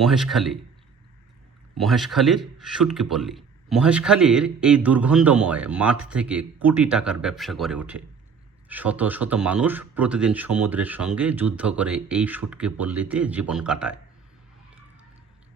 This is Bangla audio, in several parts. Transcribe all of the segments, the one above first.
মহেশখালী, মহেশখালীর শুটকি পল্লী। মহেশখালীর এই দুর্গন্ধময় মাঠ থেকে কোটি টাকার ব্যবসা গড়ে ওঠে। শত শত মানুষ প্রতিদিন সমুদ্রের সঙ্গে যুদ্ধ করে এই শুটকি পল্লীতে জীবন কাটায়।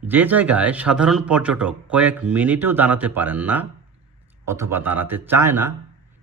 যে জায়গায় সাধারণ পর্যটক কয়েক মিনিটেও দাঁড়াতে পারেন না অথবা দাঁড়াতে চায় না,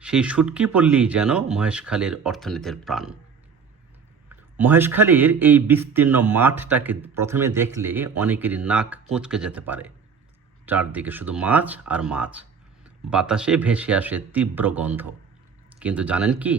সেই শুটকি পল্লীই যেন মহেশখালীর অর্থনীতির প্রাণ। মহেশখালীর এই বিস্তীর্ণ মাঠটাকে প্রথমে দেখলে অনেকেরই নাক কুঁচকে যেতে পারে। চারদিকে শুধু মাছ আর মাছ, বাতাসে ভেসে আসে তীব্র গন্ধ। কিন্তু জানেন কি,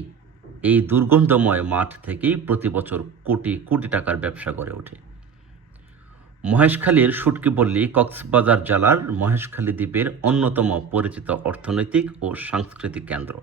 এই দুর্গন্ধময় মাঠ থেকেই প্রতি বছর কোটি কোটি টাকার ব্যবসা গড়ে ওঠে। মহেশখালীর শুটকি পল্লী কক্সবাজার জেলার মহেশখালী দ্বীপের অন্যতম পরিচিত অর্থনৈতিক ও সাংস্কৃতিক কেন্দ্র।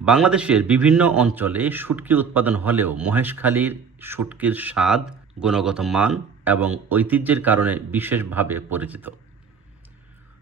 বাংলাদেশের বিভিন্ন অঞ্চলে শুটকি উৎপাদন হলেও মহেশখালীর শুটকির স্বাদ, গুণগত মান এবং ঐতিহ্যের কারণে বিশেষভাবে পরিচিত।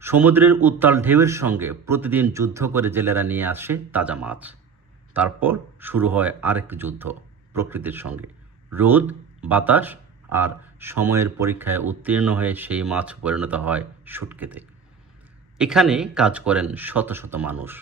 সমুদ্রের উত্তাল ঢেউয়ের সঙ্গে প্রতিদিন যুদ্ধ করে জেলেরা নিয়ে আসে তাজা মাছ। তারপর শুরু হয় আরেকটি যুদ্ধ প্রকৃতির সঙ্গে। রোদ, বাতাস আর সময়ের পরীক্ষায় উত্তীর্ণ হয়ে সেই মাছ পরিণত হয় শুটকিতে। এখানে কাজ করেন শত শত মানুষ।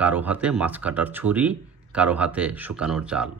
কারো হাতে মাছ কাটার ছুরি, কারো হাতে শুকানোর জাল।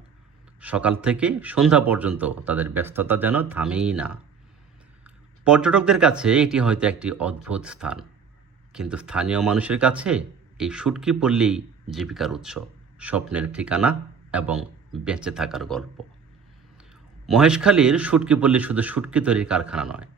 সকাল থেকে সন্ধ্যা পর্যন্ত তাদের ব্যস্ততা যেন থামেই না। পর্যটকদের কাছে এটি হয়তো একটি অদ্ভুত স্থান, কিন্তু স্থানীয় মানুষের কাছে এই শুটকি পল্লীই জীবিকার উৎস, স্বপ্নের ঠিকানা এবং বেঁচে থাকার গল্প। মহেশখালীর শুটকি পল্লী শুধু শুটকি তৈরির কারখানা নয়,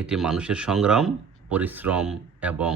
এটি মানুষের সংগ্রাম, পরিশ্রম এবং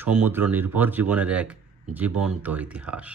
সমুদ্র নির্ভর জীবনের এক জীবন্ত ইতিহাস।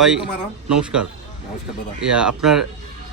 ভাই নমস্কার। নমস্কার দাদা। আপনার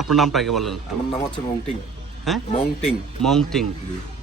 আপনার নামটা আগে বলেন। আমার নাম হচ্ছে মংটিং। হ্যাঁ, মংটিং। মংটিং।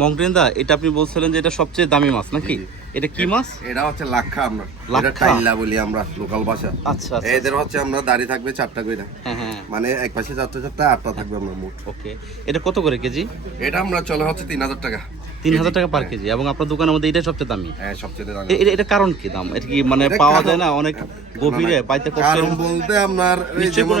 মংটিং দা, এটা আপনি বলছিলেন যে এটা সবচেয়ে দামি মাছ নাকি? এটা কি মাছ? এটা হচ্ছে লাক্ষা। আমরা এটা লাক্ষা? টাইলা বলি আমরা লোকাল ভাষা। আচ্ছা আচ্ছা। এদের হচ্ছে আমরা দাঁড়িয়ে থাকবে 4টা করে। হ্যাঁ হ্যাঁ, মানে এক পাশে 4টা 4টা 8টা থাকবে আমরা মোট। ওকে। এটা কত করে কেজি? এটা আমরা চলে হচ্ছে 3000 টাকা। 3000 টাকা পার কেজি। এবং আপনার দোকানের মধ্যে এটা সবচেয়ে দামি? হ্যাঁ, সবচেয়ে দামি। এটা কারণ কি দাম? এটা কি মানে পাওয়া যায় না অনেক গভীরে, পাইতে কষ্ট? কারণ বলতে আপনার নিশ্চয়ই কোনো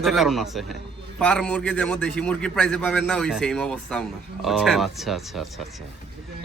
একটা কারণ আছে। হ্যাঁ, পার মুরগি যেমন দেশি মুরগি প্রাইসে পাবেন না, ওই সেম অবস্থা আমরা। ও আচ্ছা আচ্ছা আচ্ছা আচ্ছা।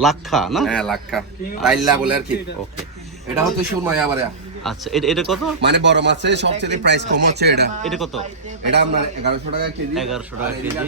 লাক্ষা না? হ্যাঁ, লাক্ষা টাইলা বলে আর কি। ওকে। এটা হচ্ছে সুরমাই আবার। আচ্ছা, এটা কত? মানে বড় মাছের সবচেয়ে প্রাইস কম হচ্ছে এটা। এটা কত? এটা আপনার 1100 টাকা কেজি। 1100 টাকা কেজি।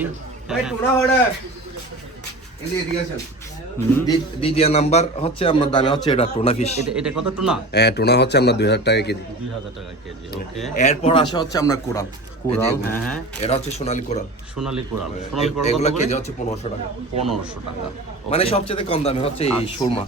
দ্বিতীয় নাম্বার হচ্ছে আমার দামে হচ্ছে এটা টুনা ফিশ। এটা কত টুনা? হ্যাঁ, টুনা হচ্ছে আমরা 2000 টাকা কেজি। 2000 টাকা কেজি। ওকে। এরপর আসে হচ্ছে আমরা কোরাল। কোরাল, হ্যাঁ হ্যাঁ। এটা হচ্ছে সোনালী কোরাল। সোনালী কোরাল। সোনালী কোরাল এগুলো কত করে? কেজি হচ্ছে 1500 টাকা। 1500 টাকা। মানে সবচেয়ে কম দামে হচ্ছে এই সুরমা।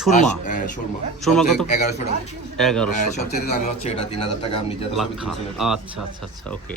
সুরমা? হ্যাঁ, সুরমা। সুরমা কত? 1100 টাকা। 1100 টাকা। সবচেয়ে দামি হচ্ছে এটা 3000 টাকা। আপনি যেটা লাক্ষা। আচ্ছা আচ্ছা আচ্ছা, ওকে।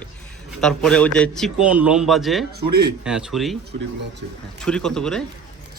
তারপরে ওই যে চিকন লম্বা যে ছুরি। হ্যাঁ, ছুরি। ছুরিগুলো হচ্ছে ছুরি কত করে?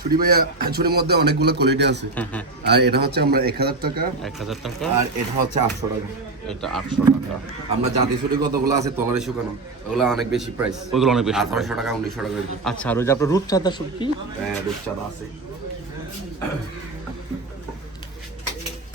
ছুরি ভাইয়া, ছুরির মধ্যে অনেকগুলো কোয়ালিটি আছে। হ্যাঁ হ্যাঁ। আর এটা হচ্ছে আমরা 1000 টাকা। 1000 টাকা। আর এটা হচ্ছে 800 টাকা। এটা 800 টাকা। আমরা জাতি ছুরি কতগুলো আছে তলারে শুকানো, ওগুলো অনেক বেশি প্রাইস। ওইগুলো অনেক বেশি। 1800 টাকা 1900 টাকা এরকম। আচ্ছা, আর ওই যে আপনার রূপচাঁদা শুটকি? হ্যাঁ, রূপচাঁদা আছে।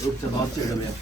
রূপচাঁদা হচ্ছে এটা ভাইয়া।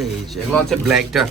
এই যে এগুলো হচ্ছে ব্ল্যাকটা।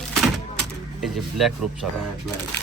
এই যে ব্ল্যাক রূপচাঁদা।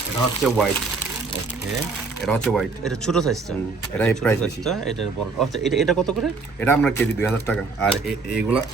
এটা হচ্ছে হোয়াইট। ওকে। এটা হচ্ছে হোয়াইট। এটা ছোট সাইজটা? এটা এই প্রাইস বেশি। এটা বড়। আচ্ছা, এটা কত করে? এটা আমরা কেজি 2000 টাকা। আর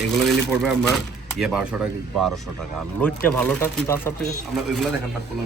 এগুলো নিলে পড়বে আমরা 1200 টাকা কেজি। 1200 টাকা। আর লইটটা ভালোটা কিন্তু আছে আপনার কাছে? আমরা ওইগুলো দেখান না কোন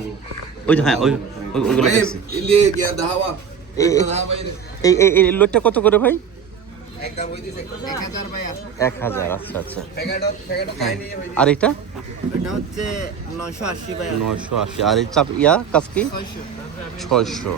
ওই যে হ্যাঁ, ওইগুলো দেখছি। ইন্ডিয়া গিয়া দাহাওয়া। এই লইটটা কত করে ভাই? একদম ওই দিছে 1000 ভাইয়া। 1000। আচ্ছা আচ্ছা। প্যাকেটটা খাই নিয়ে ভাই। আর এটা? এটা হচ্ছে 980 ভাইয়া। 980। আর এই চাপ কাসকি? 600।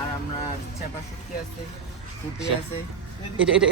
আর আমরা চাপা শুটকি আছে, পুঁটি আছে।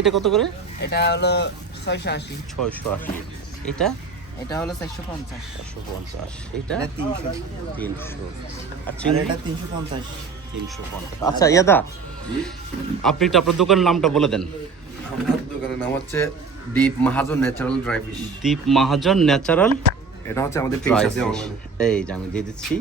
এটা কত করে? এটা হলো 680। 680। এটা? এটা হলো 450। 450। এটা? এটা 300। 300। আর আর চিংড়ি? এটা 350। 350। আচ্ছা ইয়াদা, আপনি একটু আপনার দোকানের নামটা বলে দেন। আমার দোকানের নাম হচ্ছে দীপ মাহাজন ন্যাচারাল ড্রাই ফিশ। দীপ মাহাজন ন্যাচারাল এটা হচ্ছে আমাদের পেজ আছে অনলাইনে। এই যে আমি দিয়ে দিচ্ছি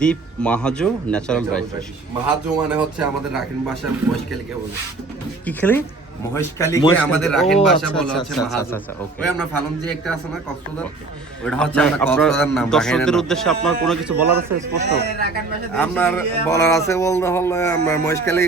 দীপ মাহাজো ন্যাচারাল ড্রাই ফিশ। মাহাজো মানে হচ্ছে আমাদের রাখিন ভাষা মহেশখালীকে বলে। কি খেলে? মহেশখালীকে আমাদের রাখিন ভাষা বলা হচ্ছে আচ্ছা মাহাজো। আচ্ছা ওকে। ওই আমরা ফালন যে একটা আছে না কক্সবাজার, ওটা হচ্ছে আমরা আপনার কক্সবাজার নাম রাখাইনের দর্শকদের নাম। উদ্দেশ্যে আপনার কোনো কিছু বলার আছে স্পষ্ট? আপনার বলার আছে বলতে হলে আমরা মহেশখালী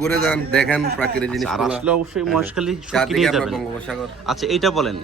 ঘুরে যান, দেখেন প্রাকৃতিক আর জিনিসগুলো। আসলে অবশ্যই মহেশখালী শুটকি চারদিকে নিয়ে আপনার যাবেন। বঙ্গোপসাগর। আচ্ছা এইটা বলেন,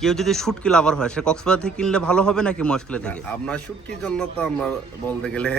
কেউ যদি শুটকি লাভার হয় সে কক্সবাজার থেকে কিনলে ভালো হবে নাকি মহেশখালী থেকে? আপনার শুটকির জন্য তো আমরা বলতে গেলে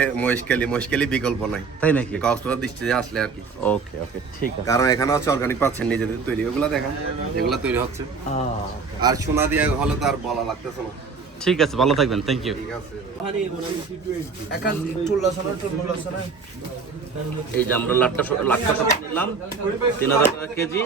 মহেশখালী বিকল্প নাই, তাই নাকি? কক্সবাজার দৃষ্টিতে আসলে আর কি। ওকে ওকে ঠিক আছে। কারণ এখানে হচ্ছে অর্গানিক পাচ্ছেন নিজেদের তৈরি, ওগুলা দেখেন যেগুলা তৈরি হচ্ছে। আর সোনা দিয়ে হলে তো আর বলা লাগতেছে না। ঠিক আছে, ভালো থাকবেন, থ্যাংক ইউ। ঠিক আছে। এই যে আমরা লাটটা নিলাম 3000 টাকা কেজি।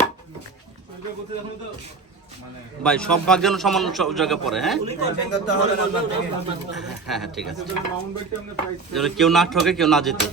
ভাই সব ভাগ যেন সমান সব জায়গায় পড়ে। হ্যাঁ হ্যাঁ হ্যাঁ ঠিক আছে, যেন কেউ না ঠকে কেউ না যেতে।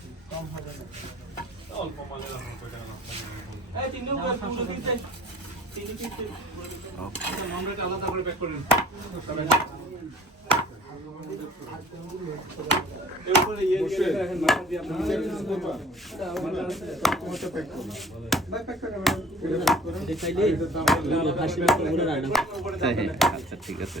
আচ্ছা ঠিক আছে।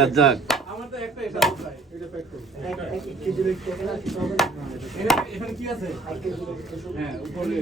রাজ্জাক এখানে কি আছে? হ্যাঁ উপরে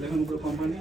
দেখুন উপরে কোম্পানি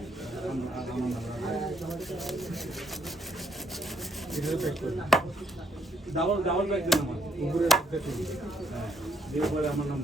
ডাবল ব্যাগ দেন আমার উপরে দেখুন। হ্যাঁ দিয়ে পরে আমার নাম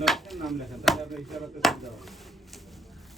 লেখেন, নাম লেখেন তাহলে আপনার ইশারাতে সুবিধা হবে।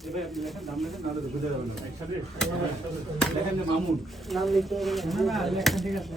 এবার আপনি লেখেন, নাম লেখেন, নাহলে তো বুঝে যাবে না। একসাথে লেখেন যে মামুন নাম লিখতে হবে না, লেখেন ঠিক আছে।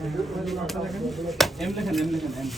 এম লেখেন, এম লেখেন, এম।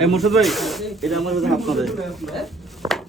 এই মুর্শিদ ভাই, এটা আমার কাছে আপনাদের,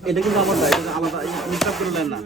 এটা কিন্তু আমার ভাই, এটা আলাদা, মিস্টার করলেন না।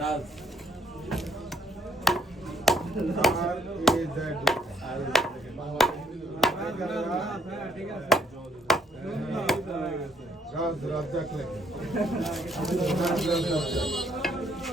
রাজ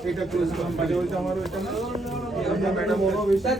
এটা ক্লোজ করুন, বাজে ওইটা আমার ওইটা না ম্যাডাম বলো বিশ্বাস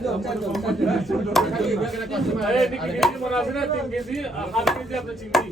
মনে আছে না 3 কেজি আর 8 কেজি আপনি চিংড়ি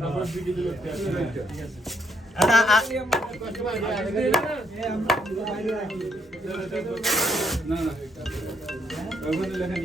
তারপর 2 কেজি লোক ঠিক আছে। না না ওখানে লেখেন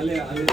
আলে আলে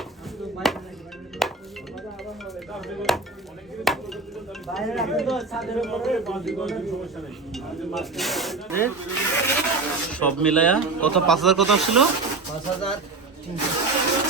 সব মিলায়া কত? 5000 কত ছিল?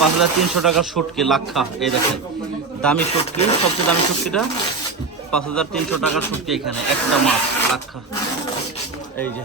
5300 টাকা শুটকি লাক্ষা। এই দেখেন দামি শুটকি, সবচেয়ে দামি শুটকিটা 5300 টাকা শুটকি। এখানে একটা মাছ লাক্ষা। এই যে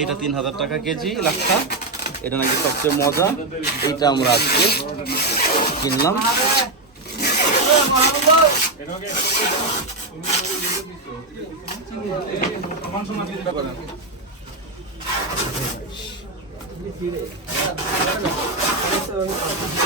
এইটা 3000 টাকা কেজি লাক্ষা। এটা নাকি সবচেয়ে মজা, এইটা আমরা আজকে কিনলাম।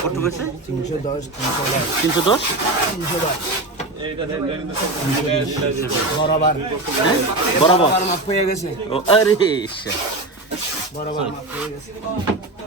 কত হয়েছে? 310 বরাবর মাপ হয়ে গেছে। ও আরে বরাবর মাপ হয়ে গেছে।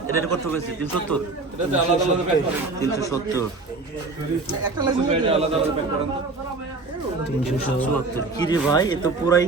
এটা কত হয়েছে? 370। এটা আলাদা আলাদা প্যাক করেন। 370 একটা লাগবে আলাদা আলাদা প্যাক করেন তো। 370 কি রে ভাই, এ তো পুরাই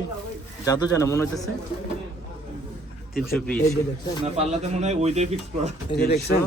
জাদু জানা মনে হইতেছে। 320 না পাল্লাতে মনে হয় ওইটাই ফিক্স করা। এই যে দেখছেন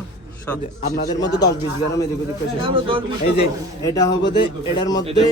আপনাদের মধ্যে 10-20 গ্রাম এদিক ওদিক করেছে। এই যে এটা হবে যে এটার মধ্যে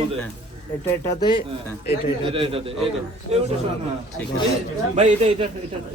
এটাতে এটা ভাই এটা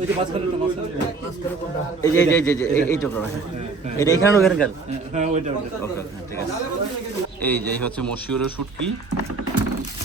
ওই যে মাঝখানেরটা এই যে এই টুকরো এটা এখানে ওখানে কেন হ্যাঁ ওইটা ওকে ঠিক আছে। এই যে হচ্ছে মশিউরের শুটকি,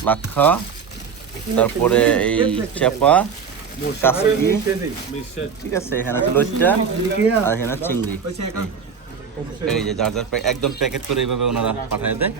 লাক্ষা, তারপরে এই চেপা, কাসকি, ঠিক আছে, এখানে আছে লইচা আর এখানে চিংড়ি। এই যে যার যার একদম প্যাকেট করে এইভাবে ওনারা পাঠিয়ে দেয়।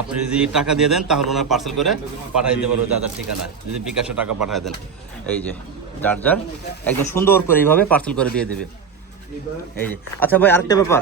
আপনি যদি টাকা দিয়ে দেন তাহলে ওনারা পার্সেল করে পাঠিয়ে দিতে পারবো যার যার ঠিকানায়, যদি বিকাশে টাকা পাঠিয়ে দেন। এই যে যার যার একদম সুন্দর করে এইভাবে পার্সেল করে দিয়ে দেবে। এই যে আচ্ছা ভাই, আরেকটা ব্যাপার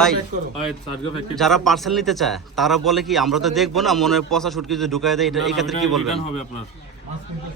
ভাই, যারা পার্সেল নিতে চায় তারা বলে কি আমরা তো দেখবো না, মনে হয় পচা শুটকি যদি ঢুকায় দেয়, এটা এই ক্ষেত্রে কি বলবেন?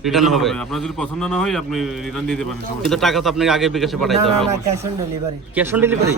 রিটার্ন হবে, আপনার যদি পছন্দ না হয় আপনি রিটার্ন দিতে পারেন, সমস্যা কিন্তু টাকা তো আপনাকে আগে বিকাশে পাঠাইতে হবে। Cash on delivery. Cash on delivery?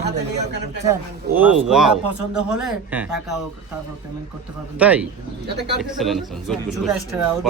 বুঝছেন? ও ওয়াও, পছন্দ হলে হ্যাঁ। টাকাও তারপর পেমেন্ট করতে পারবেন। তাই? এক্সেলেন্ট, গুড গুড চুরাশটা ওই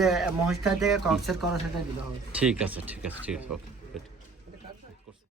যে মহেশখালী থেকে কক্সের করা সেটা দিতে হবে। ঠিক আছে, ঠিক আছে, ঠিক আছে, ওকে।